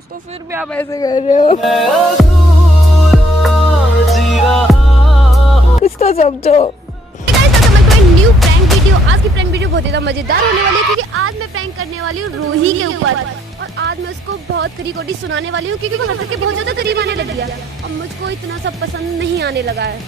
तो फिर भी आप ऐसे कर रहे हो, कुछ तो समझो। New prank video. आज की प्रैंक वीडियो बहुत ज़्यादा मजेदार होने वाली है क्योंकि आज मैं प्रैंक करने वाली हूँ रूही के ऊपर और आज मैं उसको बहुत खरी खोटी सुनाने वाली हूँ क्योंकि वो हद के बहुत ज़्यादा करीब आने लग गया और मुझको इतना सब पसंद नहीं आने लगा है।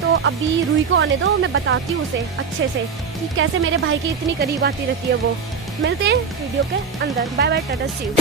तो अभी रूही को आने दो, मैं बताती हूँ उसे अच्छे से कि कैसे मेरे भाई की इतनी करीब आती रहती है वो। मिलते हैं वीडियो के अंदर। Bye bye, tata see you.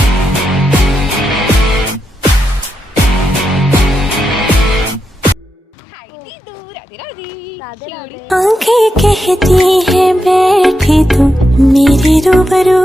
आंखें कहती है बैठी तू मेरे रूबरू।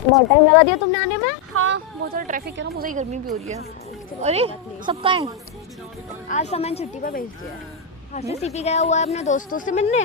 बहुत टाइम लगा दिया तुमने आने में। हाँ, बहुत सारा ट्रैफिक है ना, बहुत गर्मी भी हो रही है। अरे सबका है, आज सामान छुट्टी पर भेज दिया है। हर्षित सीपी गया हुआ है अपने दोस्तों से मिलने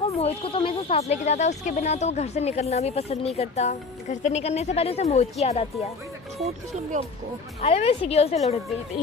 और मोहित को तो मेरे साथ लेके जाता है। उसके बिना तो घर से निकलना भी पसंद नहीं करता। घर से निकलने से पहले उसे मोहित की याद आती है। छोट किस लग गया आपको? अरे मैं सीढ़ियों से लुढ़क गई थी।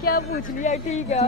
क्या पूछ लिया? ठीक है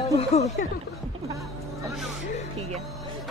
ठीक है,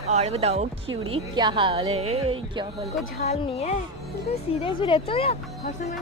और बताओ क्यूरी, क्या हाल है? क्या हाल? कुछ हाल नहीं है। तुम सीरियस भी रहते हो या हर समय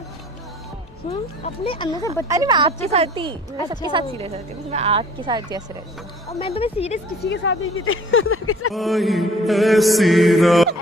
अपने अंदर से अरे मैं आपके साथ थी, मैं अच्छा। सबके साथ सीरियस रहती हूँ, मैं आपके साथ ही ऐसे रहती हूँ। और मैं तुम्हें सीरियस किसी के साथ नहीं थी।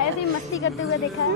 ऐसे ही मस्ती करते हुए देखा है।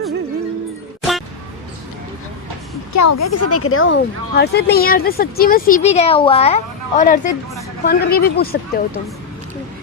क्या हो गया? किसे देख रहे हो? हर्षित नहीं है, हर्षित सच्ची में सीपी गया हुआ है और हर्षित फोन करके भी पूछ सकते हो तुम।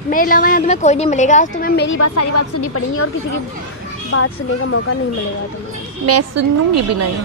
मेरे अलावा यहाँ तुम्हें कोई नहीं मिलेगा। आज तुम्हें मेरी सारी बात सुननी पड़ेगी और किसी की बात सुनने का मौका नहीं मिलेगा तुम्हें। मैं सुनूंगी भी नहीं।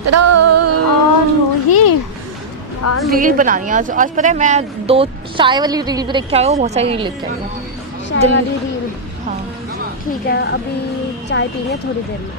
और रूही रील बनानी है आज। आज पता है मैं 2 चाय वाली रील भी देख के आई हूँ, बहुत सारी रील देख के आई हूँ। चाय वाली रील। हाँ ठीक है, अभी चाय पीनी है थोड़ी देर में।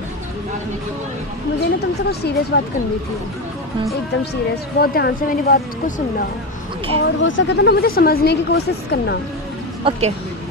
मुझे ना तुमसे कुछ सीरियस बात करनी थी, एकदम सीरियस। बहुत ध्यान से मेरी बात को सुनना और हो सके तो ना मुझे समझने की कोशिश करना। ओके।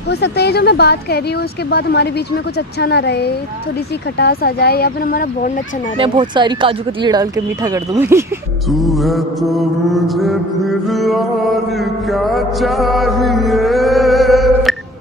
हो सकता है जो मैं बात कह रही हूँ उसके बाद हमारे बीच में कुछ अच्छा ना रहे, थोड़ी सी खटास आ जाए या फिर हमारा बॉन्ड अच्छा ना रहे। मैं बहुत सारी काजू कतली डाल के मीठा कर दूंगी। तू है तो मुझे फिर और क्या चाहिए।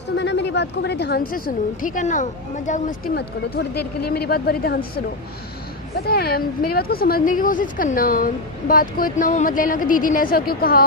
तो मैं ना मेरी बात को बड़े ध्यान से सुनो, ठीक है ना? मजाक मस्ती मत करो, थोड़ी देर के लिए मेरी बात बड़ी ध्यान से सुनो। पता है, मेरी बात को समझने की कोशिश करना। बात को इतना वो मत लेना कि दीदी ने ऐसा क्यों कहा।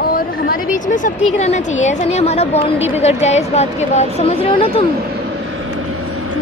और हमारे बीच में सब ठीक रहना चाहिए, ऐसा नहीं हमारा बॉन्ड ही बिगड़ जाए इस बात के बाद। समझ रहे हो ना तुम?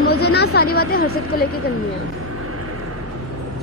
मुझे ना सारी बातें हर्षित को लेके करनी है।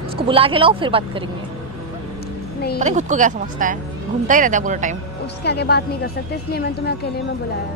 उसको बुला के लाओ, फिर बात करेंगे। नहीं, पता नहीं खुद को क्या समझता है, घूमता ही रहता है पूरा टाइम। उसके आगे बात नहीं कर सकते, इसलिए मैं तुम्हें अकेले में बुलाया।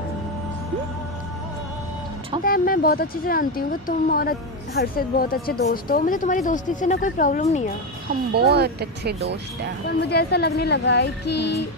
पता है, मैं बहुत अच्छे से जानती हूँ कि तुम और हर्षित बहुत अच्छे दोस्त हो। मुझे तुम्हारी दोस्ती से ना कोई प्रॉब्लम नहीं है। हम बहुत अच्छे दोस्त हैं। पर मुझे ऐसा लगने लगा है कि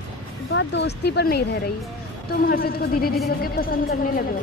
बात दोस्ती पर नहीं रह रही। तुम हर्षित को धीरे धीरे करके पसंद करने लगे हो।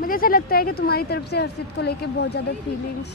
मुझे ऐसा लगता है कि तुम्हारी तरफ से हर्षित को लेके बहुत ज़्यादा फीलिंग्स।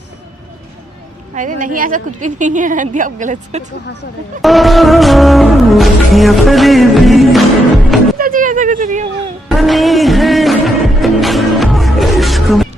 अरे नहीं, ऐसा कुछ भी नहीं है आंटी, आप गलत सोच। तो हंस रहे हो। सच्ची ऐसा कुछ नहीं है।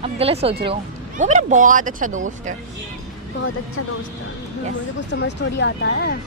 आप गलत सोच रहे हो। वो मेरा बहुत अच्छा दोस्त है। बहुत अच्छा दोस्त है। मुझे कुछ समझ थोड़ी आता है।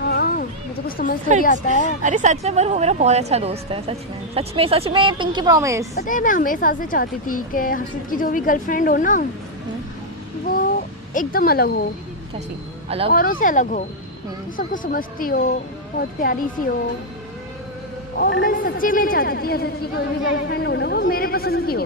हाँ, मुझे कुछ समझ थोड़ी आता है। अरे सच में, पर वो मेरा बहुत अच्छा दोस्त है। सच में सच में सच में, पिंकी प्रॉमिस। पता है, मैं हमेशा से चाहती थी कि हर्षित की जो भी गर्लफ्रेंड हो ना, वो एकदम अलग हो, कैसी अलग? औरों से अलग हो, सबको समझती हो, बहुत प्यारी सी हो। और मैं सच्ची में चाहती थी हर्षित की कोई भी गर्लफ्रेंड हो ना, वो मेरे पसंद की हो।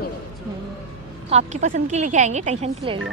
तो आपकी पसंद की लेके आएंगे, टेंशन की ले लो।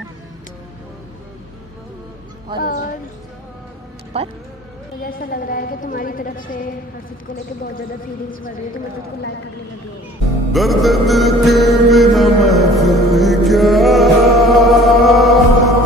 और पर मुझे ऐसा लग रहा है कि तुम्हारी तरफ से हर्षित को लेके बहुत ज़्यादा फीलिंग्स बढ़ रही है। तुम हर्षित को लाइक करने लगे हो। दर्द दिल के बिना मैं फिर क्या,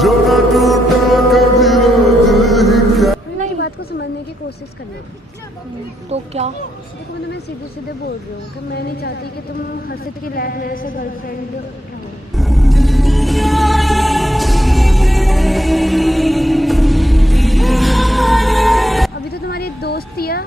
जो ना टूटा कभी वो दिल ही क्या। मेरी बात को समझने की कोशिश करना। तो क्या? देखो, मैं तुम्हें सीधे सीधे बोल रही हूँ कि मैं नहीं चाहती कि तुम हर्षित की लाइफ में ऐसे गर्लफ्रेंड रहो। अभी तो तुम्हारी दोस्ती है,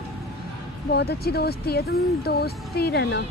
बहुत अच्छी दोस्ती है, तुम दोस्ती रहना।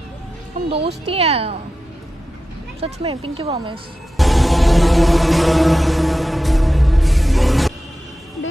हम दोस्त ही हैं, सच में, पिंकी प्रॉमिस।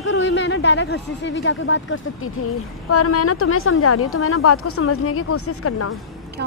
देखो रूही, मैं ना डायरेक्ट हर्षित से भी जाके बात कर सकती थी, पर मैं ना तुम्हें समझा रही हूँ, तुम्हें ना बात को समझने की कोशिश करना क्या?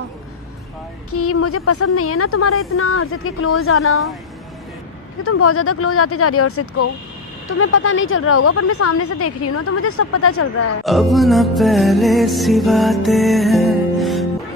कि मुझे पसंद नहीं है ना तुम्हारा इतना हर्षित के क्लोज आना, कि तुम बहुत ज़्यादा क्लोज आते जा रही हो हर्षित को। तुम्हें पता नहीं चल रहा होगा, पर मैं सामने से देख रही हूँ ना, तो मुझे सब पता चल रहा है। अब न पहले सी बातें हैं।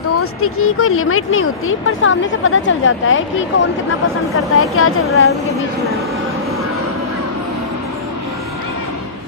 दोस्ती की कोई लिमिट नहीं होती, पर सामने से पता चल जाता है कि कौन कितना पसंद करता है, क्या चल रहा है उनके बीच में।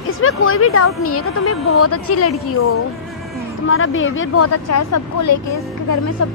इसमें कोई भी डाउट नहीं है कि तुम एक बहुत अच्छी लड़की हो, तुम्हारा बिहेवियर बहुत अच्छा है सबको लेके, घर में सब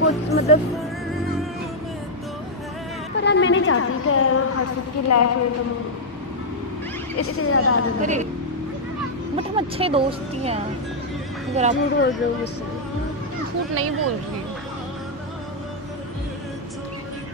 कुछ मतलब। पर यार मैं नहीं चाहती कि हर्षित की लाइफ में तुम इससे ज़्यादा आगे बढ़ो। बट हम अच्छे दोस्त ही हैं। अगर आप झूठ बोल रहे हो मुझसे। झूठ नहीं बोल रही।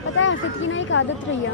पता है हर्षित की ना एक आदत रही है,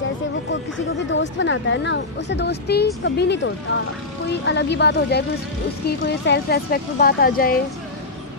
जैसे वो किसी को भी दोस्त बनाता है ना, उसे दोस्ती कभी नहीं तोड़ता। कोई अलग ही बात हो जाए, उसकी कोई सेल्फ रेस्पेक्ट पे बात आ जाए,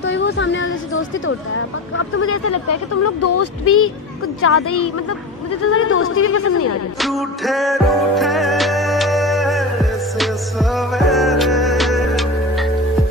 तो ही वो सामने वाले से दोस्ती तोड़ता है। अब तो मुझे ऐसा लगता है कि तुम लोग दोस्त भी कुछ ज़्यादा ही, मतलब मुझे तो सारी दोस्ती भी पसंद नहीं आ रही।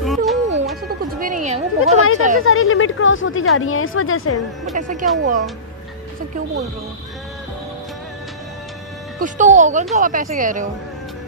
क्यों? ऐसा तो कुछ भी नहीं है। वो क्योंकि बहुत तुम्हारी अच्छा तरफ से है। सारी लिमिट क्रॉस होती जा रही हैं इस वजह से। बट ऐसा क्या हुआ? ऐसा क्यों बोल रहे हो? कुछ तो हुआ होगा जो आप ऐसे कह रहे हो।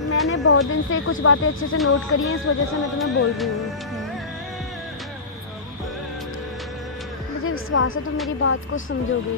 मैंने बहुत दिन से कुछ बातें अच्छे से नोट करी हैं, इस वजह से मैं तुम्हें बोल रही हूँ। मुझे विश्वास है तुम मेरी बात को समझोगे।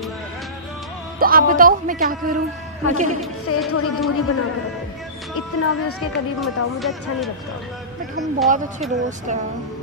तो आप बताओ मैं क्या करूँ? हर्षित से थोड़ी दूरी बना कर रखो। इतना भी उसके करीब मत आओ, मुझे अच्छा नहीं लगता। बट हम बहुत अच्छे दोस्त हैं।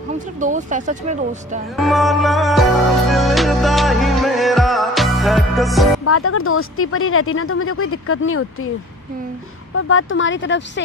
हम सिर्फ दोस्त हैं, सच में दोस्त हैं। बात अगर दोस्ती पर ही रहती ना तो मुझे कोई दिक्कत नहीं होती, पर बात तुम्हारी तरफ से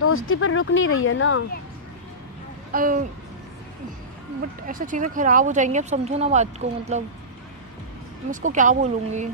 दोस्ती पर रुक नहीं रही है ना। बट ऐसे चीज़ें ख़राब हो जाएंगी। अब समझो ना बात को। मतलब मैं इसको क्या बोलूँगी?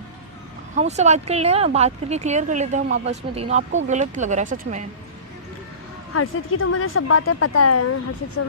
हम उससे बात कर लें ना, बात करके क्लियर कर लेते हैं हम आपस में तीनों। आपको गलत लग रहा है सच में? हर्षित की तो मुझे सब बातें पता है, हर्षित सब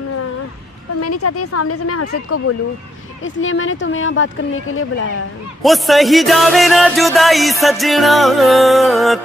पर मैं नहीं चाहती सामने से मैं हर्षित को बोलूँ, इसलिए मैंने तुम्हें यहाँ बात करने के लिए बुलाया है। वो सही जावे ना जुदाई सजना,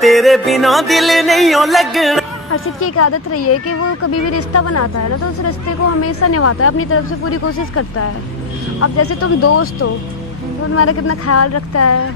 तेरे बिना दिल नहीं हो लगना। हर्षित की एक आदत रही है कि वो कभी भी रिश्ता बनाता है ना, तो उस रिश्ते को हमेशा निभाता है, अपनी तरफ से पूरी कोशिश करता है। अब जैसे तुम दोस्त हो तो तुम्हारा कितना ख्याल रखता है,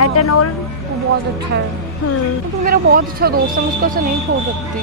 एट एंड ऑल। वो बहुत अच्छा है। तो मेरा बहुत अच्छा दोस्त है, मुझको ऐसे नहीं छोड़ सकती।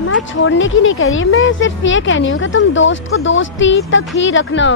मैं छोड़ने की नहीं कह रही, मैं सिर्फ ये कह रही हूँ कि तुम दोस्त को दोस्ती तक ही रखना,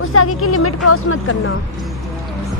उससे आगे की लिमिट क्रॉस मत करना।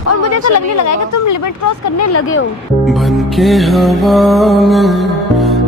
और मुझे ऐसा लगने लगा है कि तुम लिमिट क्रॉस करने लगे हो। बनके हवा में,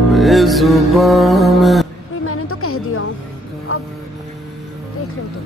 बेजुबान में। मैंने तो कह दिया, अब देख लो तुम।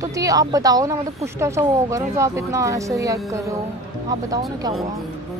तो ये आप बताओ ना, मतलब कुछ तो ऐसा हुआ होगा ना जो आप इतना ऐसे रिएक्ट कर रहे हो। आप बताओ ना क्या हुआ?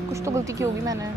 कुछ तो गलती की होगी मैंने।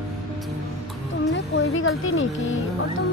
तुमने कोई भी गलती नहीं की और तुम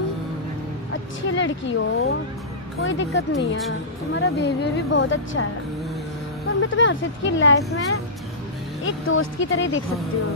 अच्छी लड़की हो, कोई दिक्कत नहीं है, तुम्हारा बिहेवियर भी बहुत अच्छा है। पर मैं तुम्हें हर्षित की लाइफ में एक दोस्त की तरह देख सकती हूँ।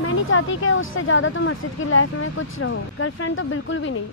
मैं नहीं चाहती कि उससे ज़्यादा तुम हर्षित की लाइफ में कुछ रहो। गर्लफ्रेंड तो बिल्कुल भी नहीं।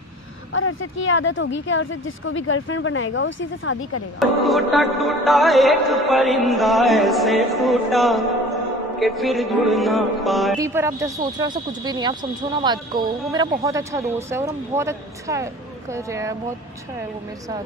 और हर्षित की आदत होगी कि हर्षित जिसको भी गर्लफ्रेंड बनाएगा उसी से शादी करेगा। टूटा टूटा एक परिंदा ऐसे टूटा कि फिर जुड़ ना पाए। अभी पर आप जैसे सोच रहे हो ऐसा कुछ भी नहीं। आप समझो ना बात को। वो मेरा बहुत अच्छा दोस्त है और हम बहुत अच्छा कर रहे हैं। बहुत अच्छा है वो मेरे साथ।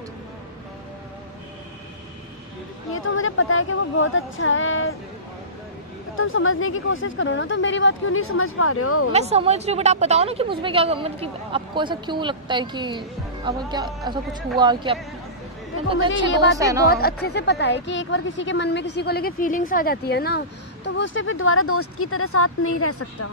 ये तो मुझे पता है कि वो बहुत अच्छा है, तो तुम समझने की कोशिश करो ना। तो मेरी बात क्यों नहीं समझ पा रहे हो? मैं समझ रही हूँ, बट आप बताओ ना कि मुझमें क्या, मतलब कि आपको ऐसा क्यों लगता है कि अब क्या ऐसा कुछ हुआ कि आप देखो, मुझे ये बात बहुत अच्छे से पता है कि एक बार किसी के मन में किसी को लेके फीलिंग्स आ जाती है ना, तो वो उससे फिर दोबारा दोस्त की तरह साथ नहीं रह सकता।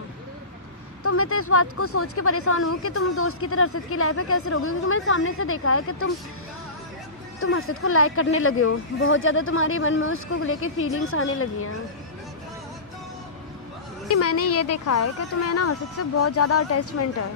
तो मैं तो इस बात को सोच के परेशान हूँ कि तुम दोस्त की तरह हर्षित की लाइफ में कैसे रहोगे, क्योंकि मैंने सामने से देखा है कि तुम हर्षित को लाइक करने लगे हो बहुत ज़्यादा। तुम्हारे मन में उसको लेके फीलिंग्स आने लगी हैं। मैंने ये देखा है कि तुम्हें ना हर्षित से बहुत ज़्यादा अटैचमेंट है,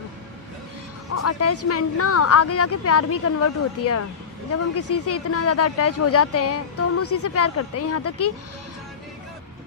और अटैचमेंट ना आगे जाके प्यार भी कन्वर्ट होती है। जब हम किसी से इतना ज़्यादा अटैच हो जाते हैं तो हम उसी से प्यार करते हैं। यहाँ तक कि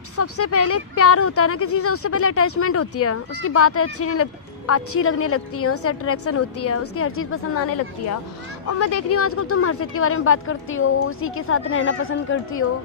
सबसे पहले प्यार होता है ना किसी से, उससे पहले अटैचमेंट होती है। उसकी बातें अच्छी लगने लगती है, उससे अट्रैक्शन होती है, उसकी हर चीज़ पसंद आने लगती है। और मैं देख रही हूँ आजकल तुम हर्षित के बारे में बात करती हो, उसी के साथ रहना पसंद करती हो।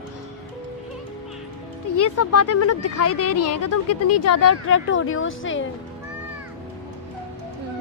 तो ये सब बातें मैंने दिखाई दे रही हैं कि तुम कितनी ज़्यादा अट्रैक्ट हो रही हो उससे।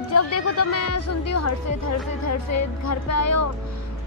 जब देखो तो मैं सुनती हूँ हर्षित घर पे आए हो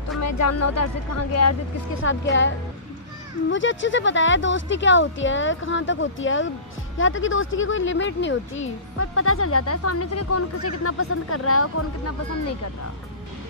तो मैं जानना होता है हर्षित कहाँ गया, हर्षित किसके साथ गया है। मुझे अच्छे से पता है दोस्ती क्या होती है, कहाँ तक होती है। यहाँ तक कि दोस्ती की कोई लिमिट नहीं होती, पर पता चल जाता है सामने से कि कौन किसे कितना पसंद कर रहा है और कौन कितना पसंद नहीं कर रहा।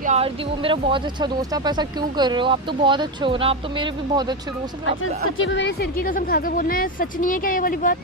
यार जी वो मेरा बहुत अच्छा दोस्त है, आप ऐसा क्यों कर रहे हो? आप तो बहुत अच्छे हो ना, आप तो मेरे भी बहुत अच्छे दोस्त हैं। अच्छा सच्ची में मेरी सिर की कसम खा के बोलना है, सच नहीं है क्या ये वाली बात?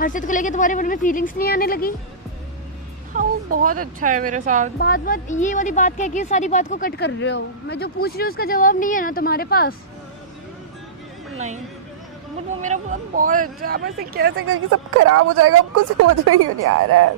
हर्षित को लेके तुम्हारे मन में फीलिंग्स नहीं आने लगी? हाँ वो बहुत अच्छा है मेरे साथ। बात ये वाली बात कह के सारी बात को कट कर रहे हो। मैं जो पूछ रही हूँ उसका जवाब नहीं है ना तुम्हारे पास? नहीं बट वो मेरा बहुत अच्छा है, आप ऐसे कैसे करके सब खराब हो जाएगा, आपको समझ में ही नहीं आ रहा है।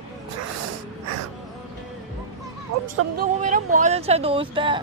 अब समझो वो मेरा बहुत अच्छा दोस्त है,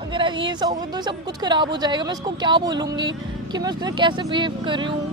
अगर आज ये सब तो सब कुछ खराब हो जाएगा। मैं उसको क्या बोलूँगी कि मैं उससे कैसे बिहेव कर रही हूँ?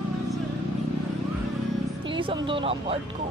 प्लीज़ समझो ना बात को,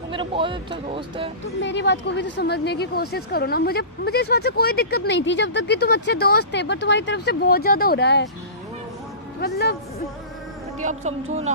वो मेरा बहुत अच्छा दोस्त है। तुम मेरी बात को भी तो समझने की कोशिश करो ना। मुझे इस बात से कोई दिक्कत नहीं थी जब तक कि तुम अच्छे दोस्त थे, पर तुम्हारी तरफ से बहुत ज़्यादा हो रहा है। मतलब आप समझो ना।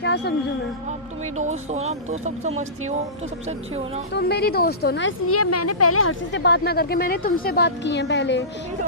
क्या समझूं मैं? आप तो मेरी दोस्त हो ना, आप तो सब समझती हो, तो सबसे अच्छी हो ना। तुम मेरी दोस्त हो ना, इसलिए मैंने पहले हर्षित से बात ना करके मैंने तुमसे बात की है पहले।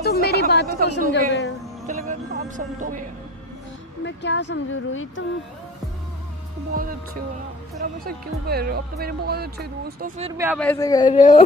तुम मेरी बात को समझोगे? आप समझोगे? मैं क्या समझूं रूही? तुम बहुत अच्छे हो ना, फिर आप ऐसा क्यों कर रहे हो? आप तो मेरे बहुत अच्छे दोस्त हो, फिर भी आप ऐसे कर रहे हो।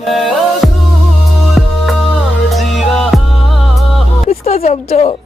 कुछ तो समझो,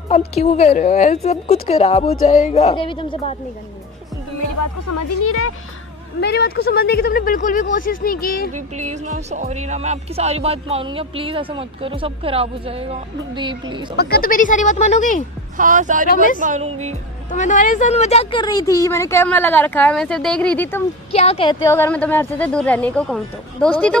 आप क्यों कर रहे हो ऐसे? सब कुछ खराब हो जाएगा। मुझे भी तुमसे बात नहीं करनी है, तुम मेरी बात को समझ ही नहीं रहे। मेरी बात को समझने की तुमने बिल्कुल भी कोशिश नहीं की। प्लीज ना, सॉरी ना, मैं आपकी सारी बात मानूंगी, आप प्लीज ऐसा मत करो, सब खराब हो जाएगा। दी प्लीज। पक्का तो मेरी सारी बात मानोगी? हाँ सारी बात मानूंगी। तो मैं तुम्हारे साथ मजाक कर रही थी, मैंने कैमरा लगा रखा है, मैं सिर्फ देख रही थी तुम क्या कहते हो। अगर मैं तुम्हें हर्षित से दूर रहने को कहूँ तो दोस्ती तो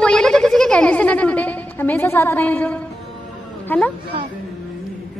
वही है ना जो किसी के कहने से ना टूटे, हमेशा साथ रहे जो, है ना?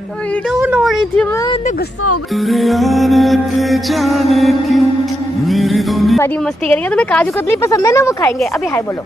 तो वीडियो बना रही थी मैं, गुस्सा हो गई। बड़ी मस्ती करेंगे। तुम्हें काजू कतली पसंद है ना, वो खाएंगे। अभी हाय बोलो।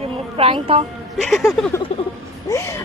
ये प्रैंक था।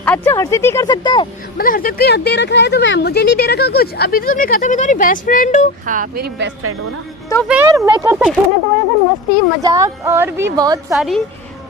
अच्छा हर्षित ही कर सकता है? मतलब हर्षित को हक दे रखा है तुम्हें, मुझे नहीं दे रखा कुछ। अभी तो तुमने कहा था मैं तुम्हारी बेस्ट फ्रेंड हूँ। हाँ मेरी बेस्ट फ्रेंड हो ना, तो फिर मैं कर सकती हूँ ना तुम्हारे साथ मस्ती मजाक और भी बहुत सारी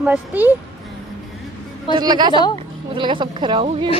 मस्ती। मुझे लगा सब खराब हो गया।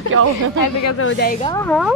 क्या होगा? ऐसे कैसे हो जाएगा? हाँ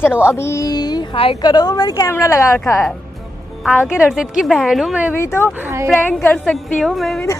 चलो अभी हाय करो, मैंने कैमरा लगा रखा है। आके हर्षित की बहन हूँ मैं भी, तो प्रैंक कर सकती हूँ मैं भी तो।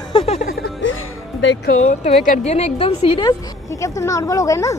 देखो तुम्हें कर दिया ना एकदम सीरियस। ठीक है अब तुम नॉर्मल हो गए ना,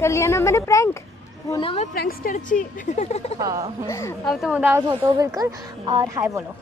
कर लिया ना मैंने प्रैंक, हो ना मैं प्रैंकस्टर अच्छी। अब तुम उदास मत हो बिल्कुल। और हाय बोलो।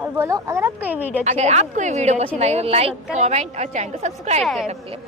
और बोलो अगर आपको ये वीडियो पसंद आई तो लाइक, कमेंट और चैनल को सब्सक्राइब कर सकते हैं।